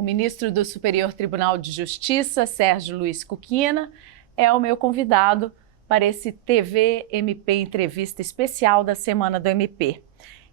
O ministro do Superior Tribunal de Justiça, Sérgio Luiz Cuquina, é o meu convidado para esse TV MP Entrevista Especial da Semana do MP.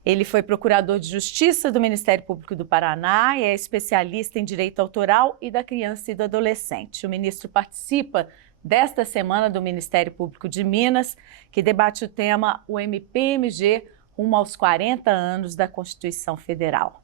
Ele foi procurador de Justiça do Ministério Público do Paraná e é especialista em direito autoral e da criança e do adolescente. O ministro participa desta semana do Ministério Público de Minas, que debate o tema o MPMG rumo aos 40 anos da Constituição Federal.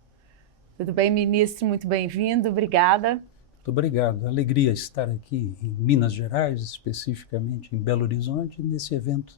Tudo bem, ministro? Muito bem-vindo. Obrigada. Muito obrigado. Alegria estar aqui em Minas Gerais, especificamente em Belo Horizonte, nesse evento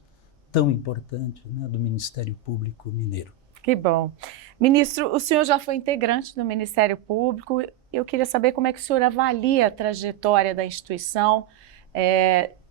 tão importante, né, do Ministério Público Mineiro. Que bom. Ministro, o senhor já foi integrante do Ministério Público. Eu queria saber como é que o senhor avalia a trajetória da instituição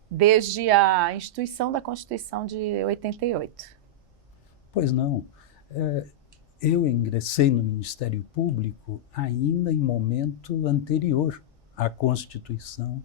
desde a instituição da Constituição de 88. Pois não. Eu ingressei no Ministério Público ainda em momento anterior à Constituição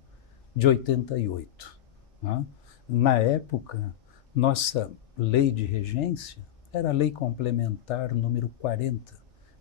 de 88. Né? Na época, nossa lei de regência era a Lei Complementar número 40,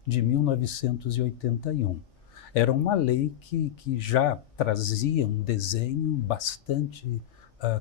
de 1981. Era uma lei que já trazia um desenho bastante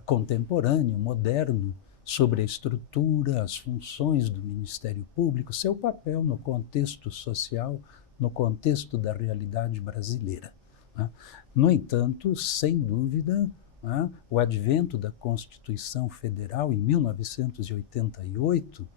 contemporâneo, moderno, sobre a estrutura, as funções do Ministério Público, seu papel no contexto social, no contexto da realidade brasileira. Né? No entanto, sem dúvida, né, o advento da Constituição Federal em 1988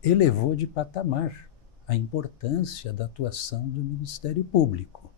elevou de patamar a importância da atuação do Ministério Público.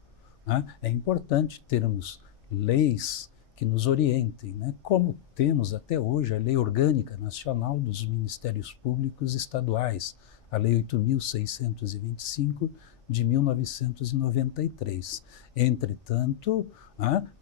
É importante termos leis que nos orientem, né? Como temos até hoje a Lei Orgânica Nacional dos Ministérios Públicos Estaduais, a Lei 8.625 de 1993. Entretanto,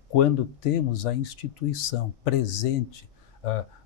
quando temos a instituição presente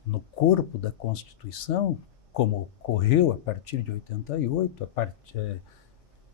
no corpo da Constituição, como ocorreu a partir de 88,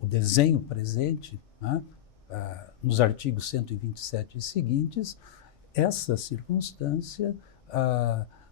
o desenho presente nos artigos 127 e seguintes, essa circunstância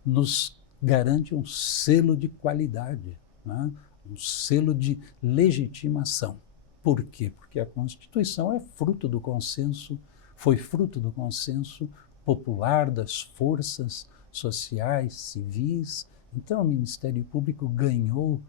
nos garante um selo de qualidade, né? Um selo de legitimação. Por quê? Porque a Constituição é fruto do consenso, foi fruto do consenso popular das forças sociais, civis. Então, o Ministério Público ganhou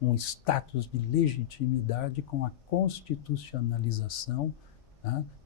um status de legitimidade com a constitucionalização,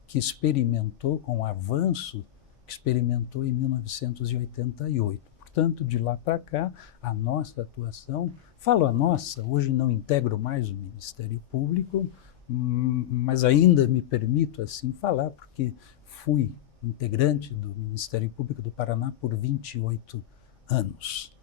que experimentou com o avanço que experimentou em 1988. Portanto, de lá para cá, a nossa atuação, falo a nossa, hoje não integro mais o Ministério Público, mas ainda me permito assim falar, porque fui integrante do Ministério Público do Paraná por 28 anos.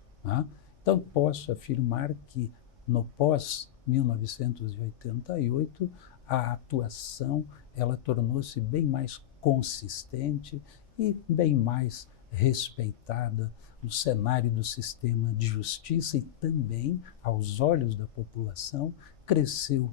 Então, posso afirmar que no pós-1988, a atuação ela tornou-se bem mais consistente e bem mais respeitada no cenário do sistema de justiça e também, aos olhos da população, cresceu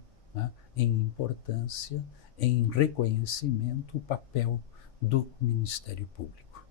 em importância, em reconhecimento, o papel do Ministério Público.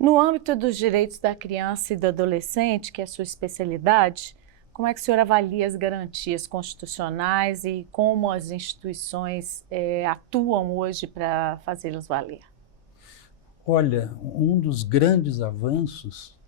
No âmbito dos direitos da criança e do adolescente, que é a sua especialidade, como é que o senhor avalia as garantias constitucionais e como as instituições atuam hoje para fazê-las valer? Olha, um dos grandes avanços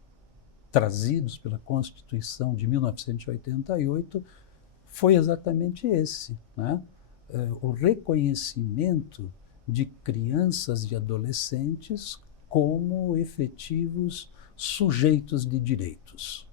trazidos pela Constituição de 1988 foi exatamente esse, né? O reconhecimento de crianças e adolescentes como efetivos sujeitos de direitos.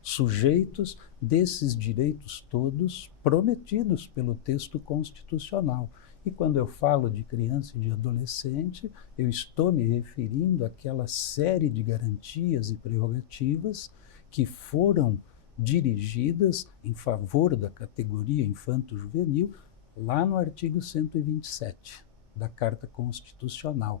Sujeitos desses direitos todos prometidos pelo texto constitucional. E quando eu falo de criança e de adolescente, eu estou me referindo àquela série de garantias e prerrogativas que foram dirigidas em favor da categoria infanto-juvenil lá no artigo 127 da Carta Constitucional.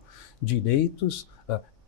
Direitos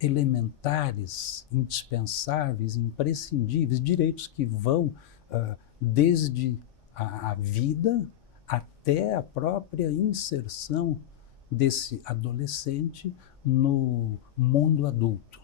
elementares, indispensáveis, imprescindíveis, direitos que vão desde a vida até a própria inserção desse adolescente no mundo adulto.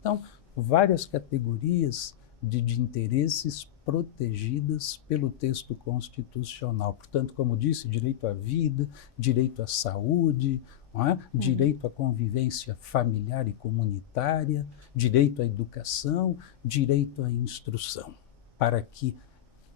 Então, várias categorias de interesses protegidas pelo texto constitucional. Portanto, como disse, direito à vida, direito à saúde, não é? Direito à convivência familiar e comunitária, direito à educação, direito à instrução, para que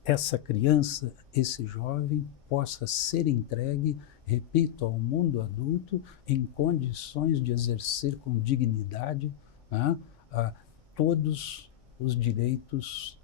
essa criança, esse jovem, possa ser entregue, repito, ao mundo adulto em condições de exercer com dignidade, né, a todos os direitos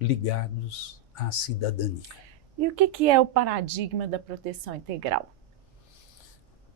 ligados à cidadania. E o que é o paradigma da proteção integral?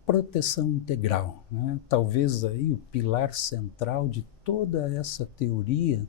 Proteção integral, né? Talvez aí o pilar central de toda essa teoria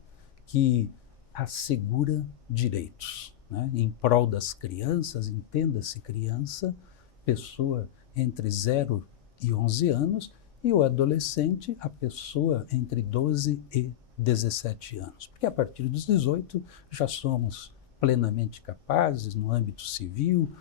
que assegura direitos, né? Em prol das crianças, entenda-se criança, pessoa entre 0 e 11 anos, e o adolescente, a pessoa entre 12 e 17 anos. Porque a partir dos 18 já somos plenamente capazes no âmbito civil,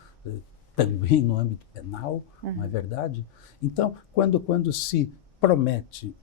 também no âmbito penal, não é verdade? Então, quando se promete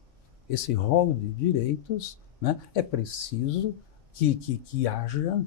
esse rol de direitos, né, é preciso que haja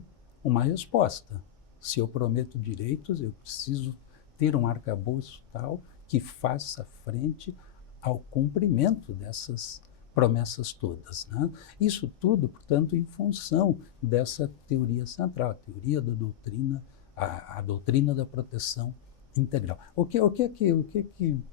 uma resposta. Se eu prometo direitos, eu preciso ter um arcabouço tal que faça frente ao cumprimento dessas promessas todas, né? Isso tudo, portanto, em função dessa teoria central, a teoria da doutrina, a doutrina da proteção integral. O que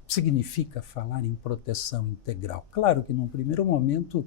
significa falar em proteção integral? Claro que, num primeiro momento,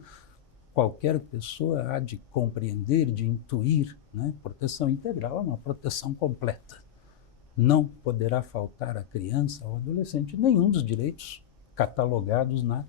qualquer pessoa há de compreender, de intuir, né? Proteção integral é uma proteção completa. Não poderá faltar à criança ou adolescente nenhum dos direitos catalogados na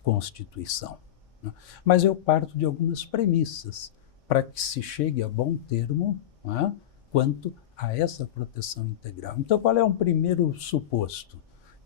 Constituição, né? Mas eu parto de algumas premissas para que se chegue a bom termo, né, quanto a essa proteção integral. Então, qual é um primeiro suposto?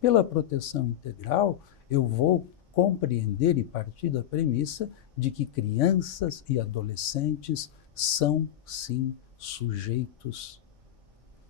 Pela proteção integral, eu vou compreender e partir da premissa de que crianças e adolescentes são, sim, sujeitos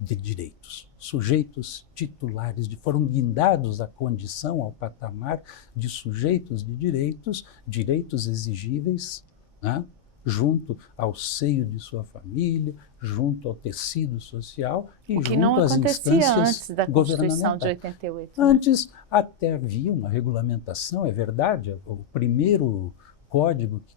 de direitos, sujeitos titulares, foram guindados à condição, ao patamar de sujeitos de direitos, direitos exigíveis, né, junto ao seio de sua família, junto ao tecido social e junto às instâncias antes da Constituição de 88. Né? Antes até havia uma regulamentação, é verdade, o primeiro código que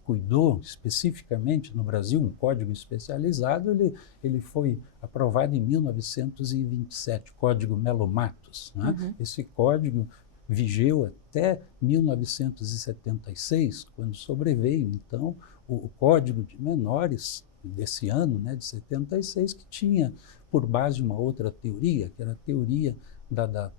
cuidou especificamente no Brasil, um código especializado, ele foi aprovado em 1927, Código Melo Matos, né? Esse código vigeu até 1976, quando sobreveio, então, o Código de Menores desse ano, né, de 76, que tinha por base uma outra teoria, que era a teoria da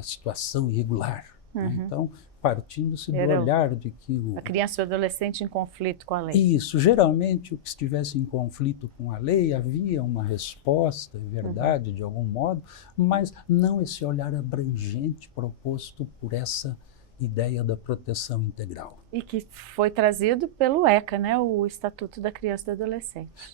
situação irregular. Né? Então, partindo-se do olhar de que a criança e o adolescente em conflito com a lei. Isso, geralmente o que estivesse em conflito com a lei, havia uma resposta, é verdade, de algum modo, mas não esse olhar abrangente proposto por essa ideia da proteção integral. E que foi trazido pelo ECA, né, o Estatuto da Criança e do Adolescente.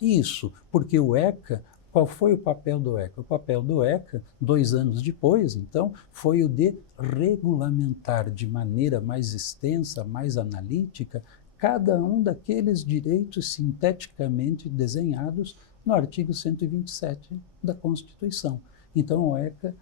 Isso, porque o ECA, qual foi o papel do ECA? O papel do ECA, 2 anos depois, então, foi o de regulamentar de maneira mais extensa, mais analítica, cada um daqueles direitos sinteticamente desenhados no artigo 127 da Constituição. Então, o ECA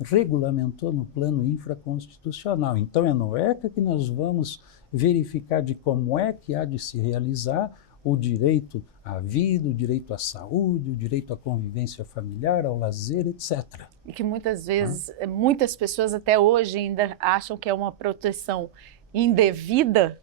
regulamentou no plano infraconstitucional. Então, é no ECA que nós vamos verificar de como é que há de se realizar o direito à vida, o direito à saúde, o direito à convivência familiar, ao lazer, etc. E que muitas vezes, muitas pessoas até hoje ainda acham que é uma proteção indevida,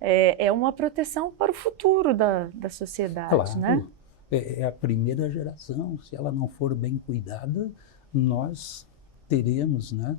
é uma proteção para o futuro da sociedade, claro, né? É a primeira geração, se ela não for bem cuidada, nós teremos, né,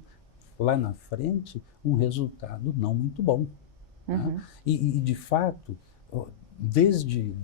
lá na frente, um resultado não muito bom. Né? E, de fato, desde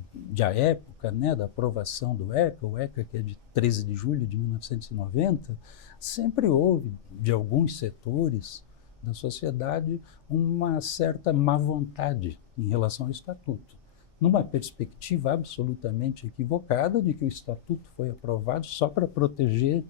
a época, né, da aprovação do ECA, o ECA que é de 13 de julho de 1990, sempre houve, de alguns setores da sociedade, uma certa má vontade em relação ao Estatuto, numa perspectiva absolutamente equivocada de que o Estatuto foi aprovado só para proteger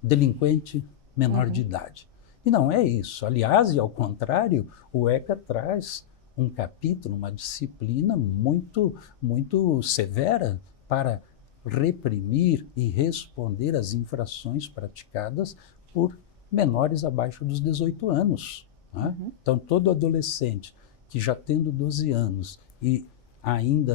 delinquente menor de idade. E não é isso. Aliás, e ao contrário, o ECA traz um capítulo, uma disciplina muito severa para reprimir e responder às infrações praticadas por menores abaixo dos 18 anos. Né? Então, todo adolescente que já tendo 12 anos e ainda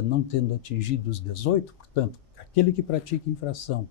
não tendo atingido os 18, portanto, aquele que pratica infração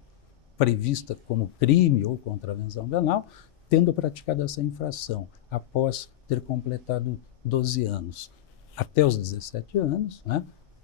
prevista como crime ou contravenção penal, tendo praticado essa infração após ter completado 12 anos até os 17 anos, né,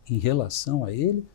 em relação a ele,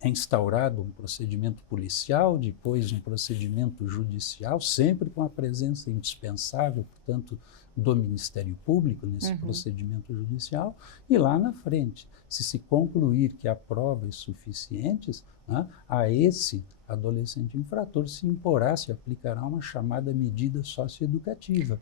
é instaurado um procedimento policial, depois um procedimento judicial, sempre com a presença indispensável, portanto, do Ministério Público nesse procedimento judicial, e lá na frente, se concluir que há provas suficientes, né, a esse adolescente infrator se imporá, se aplicará uma chamada medida socioeducativa.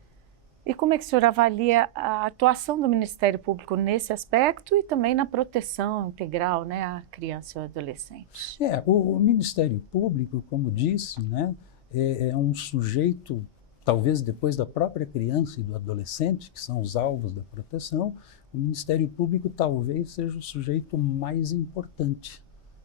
E como é que o senhor avalia a atuação do Ministério Público nesse aspecto e também na proteção integral, né, à criança e ao adolescente? O Ministério Público, como disse, né, é um sujeito, talvez depois da própria criança e do adolescente, que são os alvos da proteção, o Ministério Público talvez seja o sujeito mais importante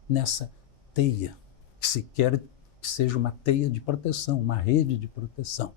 nessa teia, que se quer que seja uma teia de proteção, uma rede de proteção.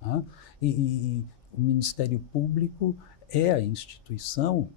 Tá? E o Ministério Público é a instituição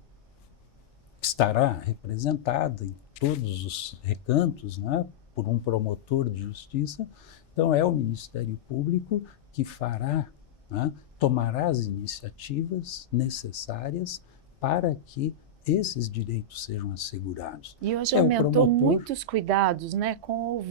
que estará representada em todos os recantos, né, por um promotor de justiça. Então, é o Ministério Público que fará, né, tomará as iniciativas necessárias para que esses direitos sejam assegurados. E hoje aumentou muito os cuidados, né, com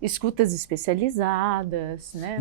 escutas especializadas, né,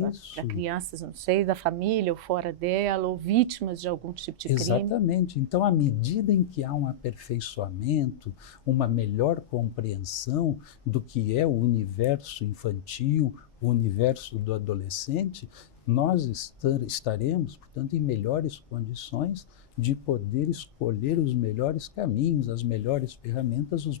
para crianças, não sei, da família ou fora dela, ou vítimas de algum tipo de crime. Exatamente. Então, à medida em que há um aperfeiçoamento, uma melhor compreensão do que é o universo infantil, o universo do adolescente, nós estaremos, portanto, em melhores condições de poder escolher os melhores caminhos, as melhores ferramentas, os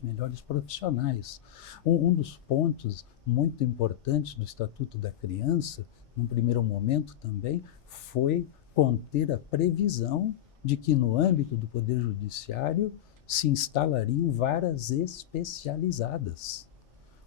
melhores profissionais. Um dos pontos muito importantes do Estatuto da Criança, num primeiro momento também, foi conter a previsão de que no âmbito do Poder Judiciário se instalariam varas especializadas.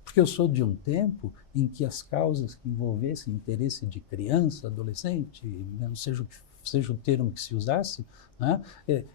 Porque eu sou de um tempo em que as causas que envolvessem interesse de criança, adolescente, não seja o termo que se usasse, né,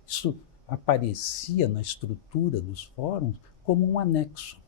isso aparecia na estrutura dos fóruns como um anexo.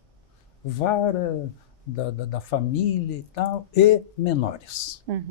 Vara da família e tal, e menores, né,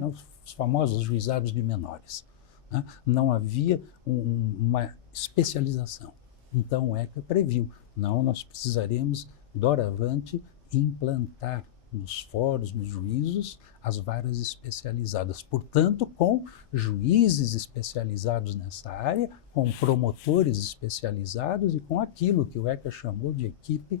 os famosos juizados de menores. Né? Não havia uma especialização. Então o ECA previu, não, nós precisaremos, doravante, implantar nos fóruns, nos juízos, as varas especializadas. Portanto, com juízes especializados nessa área, com promotores especializados e com aquilo que o ECA chamou de equipe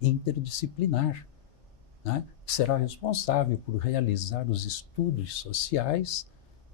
interdisciplinar, né, que será responsável por realizar os estudos sociais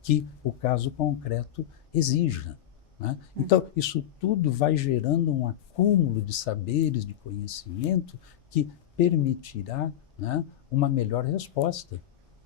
que o caso concreto exija. Né? Então, isso tudo vai gerando um acúmulo de saberes, de conhecimento, que permitirá, né, uma melhor resposta.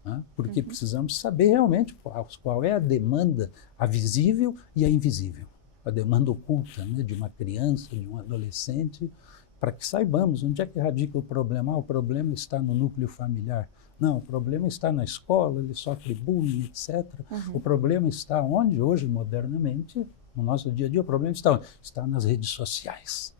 Né? Porque precisamos saber realmente qual é a demanda, a visível e a invisível. A demanda oculta, né, de uma criança, de um adolescente, para que saibamos onde é que radica o problema. O problema está no núcleo familiar. Não, o problema está na escola, ele sofre bullying, etc. O problema está onde hoje, modernamente, no nosso dia a dia, o problema está onde? Está nas redes sociais,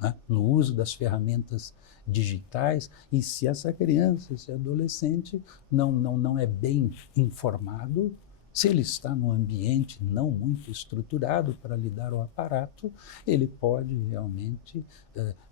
né? No uso das ferramentas digitais. E se essa criança, esse adolescente não é bem informado, se ele está num ambiente não muito estruturado para lidar ao aparato, ele pode realmente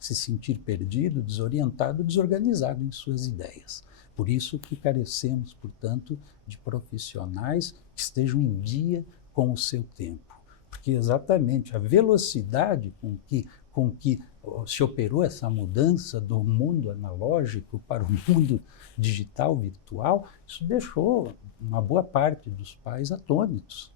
se sentir perdido, desorientado, desorganizado em suas ideias. Por isso que carecemos, portanto, de profissionais que estejam em dia com o seu tempo. Porque exatamente a velocidade com que se operou essa mudança do mundo analógico para o mundo digital, virtual, isso deixou uma boa parte dos pais atônitos.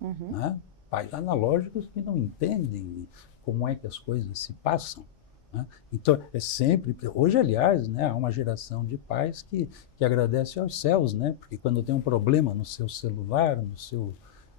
Né? Pais analógicos que não entendem como é que as coisas se passam. Né? Então, é sempre... Hoje, aliás, né, há uma geração de pais que agradece aos céus, né? Porque quando tem um problema no seu celular, no seu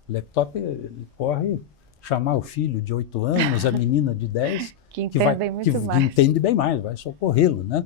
laptop, ele corre chamar o filho de 8 anos, a menina de 10, que entendem muito mais. Que entende bem mais, vai socorrê-lo, né?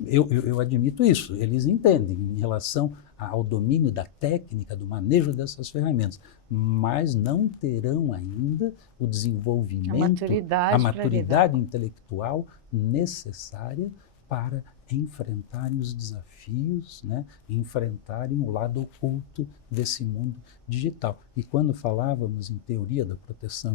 Eu admito isso, eles entendem em relação ao domínio da técnica, do manejo dessas ferramentas, mas não terão ainda o desenvolvimento, a maturidade intelectual necessária para enfrentarem os desafios, né? Enfrentarem o lado oculto desse mundo digital. E quando falávamos em teoria da proteção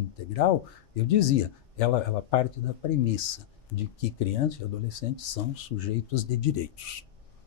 integral, eu dizia, ela parte da premissa de que crianças e adolescentes são sujeitos de direitos.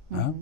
Né?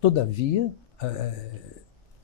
Todavia,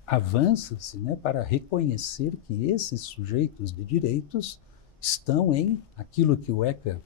avança-se, né, para reconhecer que esses sujeitos de direitos estão em, aquilo que o ECA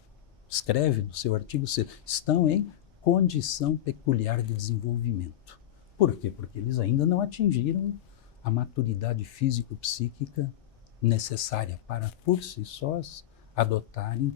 escreve no seu artigo 6, estão em condição peculiar de desenvolvimento. Por quê? Porque eles ainda não atingiram a maturidade físico-psíquica necessária para, por si sós, adotarem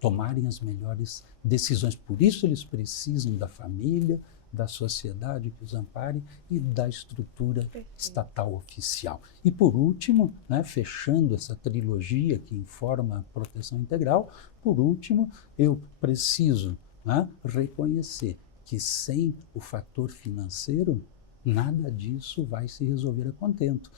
tomarem as melhores decisões. Por isso eles precisam da família, da sociedade que os ampare e da estrutura estatal oficial. E por último, né, fechando essa trilogia que informa a proteção integral, por último, eu preciso, né, reconhecer que sem o fator financeiro, nada disso vai se resolver a contento.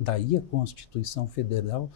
Daí a Constituição Federal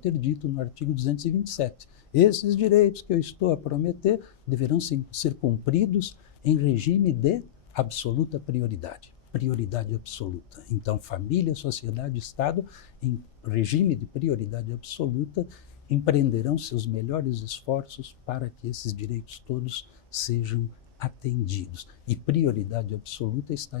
ter dito no artigo 227, esses direitos que eu estou a prometer deverão ser cumpridos em regime de absoluta prioridade. Prioridade absoluta. Então, família, sociedade, Estado, em regime de prioridade absoluta, empreenderão seus melhores esforços para que esses direitos todos sejam atendidos. E prioridade absoluta está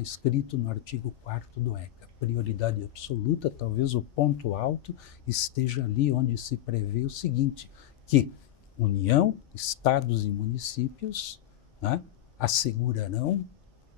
escrito no artigo 4º do ECA. Prioridade absoluta, talvez o ponto alto esteja ali onde se prevê o seguinte, que União, Estados e municípios, né, assegurarão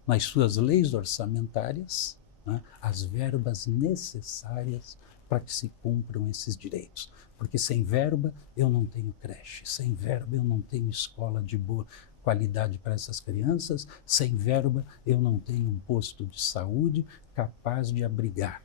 nas suas leis orçamentárias, né, as verbas necessárias para que se cumpram esses direitos. Porque sem verba eu não tenho creche, sem verba eu não tenho escola de boa qualidade para essas crianças, sem verba eu não tenho um posto de saúde capaz de abrigar.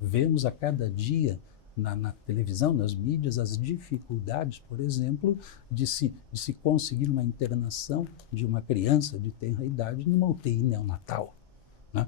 Vemos a cada dia na televisão, nas mídias, as dificuldades, por exemplo, de se conseguir uma internação de uma criança de tenra idade numa UTI neonatal. Né?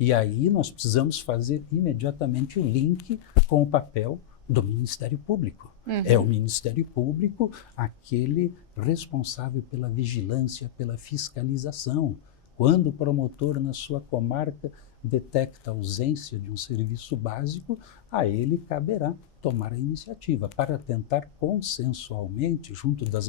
E aí nós precisamos fazer imediatamente o link com o papel do Ministério Público. É o Ministério Público aquele responsável pela vigilância, pela fiscalização. Quando o promotor na sua comarca detecta a ausência de um serviço básico, a ele caberá tomar a iniciativa para tentar consensualmente, junto das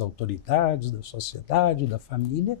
autoridades, da sociedade, da família,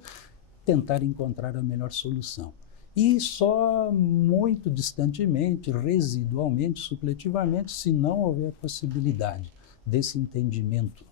tentar encontrar a melhor solução. E só muito distantemente, residualmente, supletivamente, se não houver possibilidade desse entendimento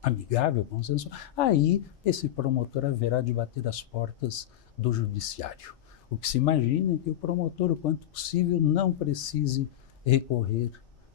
amigável, consensual, aí esse promotor haverá de bater as portas do judiciário. O que se imagina é que o promotor, o quanto possível, não precise recorrer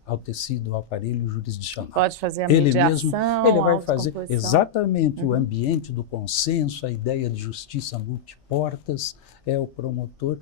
ao tecido, ao aparelho jurisdicional. Pode fazer a mediação, ele vai fazer exatamente o ambiente do consenso, a ideia de justiça multiportas, é o promotor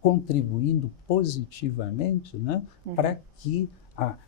contribuindo positivamente, né, para que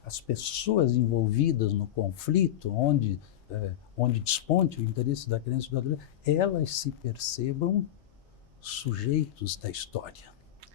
as pessoas envolvidas no conflito, onde desponte o interesse da criança e do adolescente, elas se percebam sujeitos da história,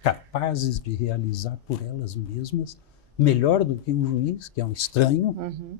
capazes de realizar por elas mesmas, melhor do que um juiz, que é um estranho,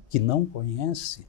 que não conhece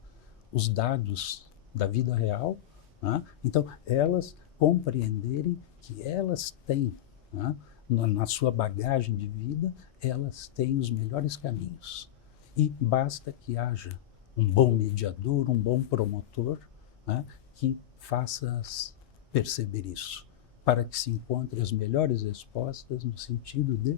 os dados da vida real, né? Então, elas compreenderem que elas têm, né, na sua bagagem de vida, elas têm os melhores caminhos. E basta que haja um bom mediador, um bom promotor, né, que faça-as perceber isso, para que se encontrem as melhores respostas no sentido de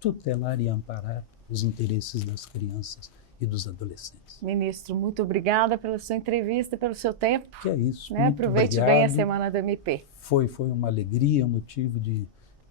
tutelar e amparar os interesses das crianças e dos adolescentes. Ministro, muito obrigada pela sua entrevista, pelo seu tempo. Que é isso. Né? Aproveite bem a Semana do MP. Foi uma alegria, um motivo de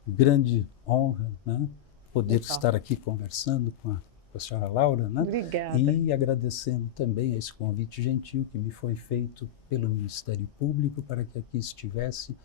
grande honra, né? Poder estar aqui conversando com a senhora Laura, né? Obrigada. E agradecendo também a esse convite gentil que me foi feito pelo Ministério Público para que aqui estivesse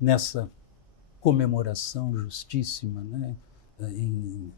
nessa comemoração justíssima, né,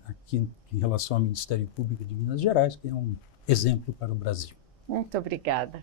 aqui em relação ao Ministério Público de Minas Gerais, que é um exemplo para o Brasil. Muito obrigada.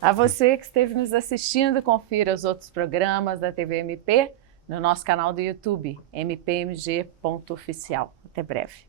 A você que esteve nos assistindo, confira os outros programas da TV MP no nosso canal do YouTube, mpmg.oficial. Até breve.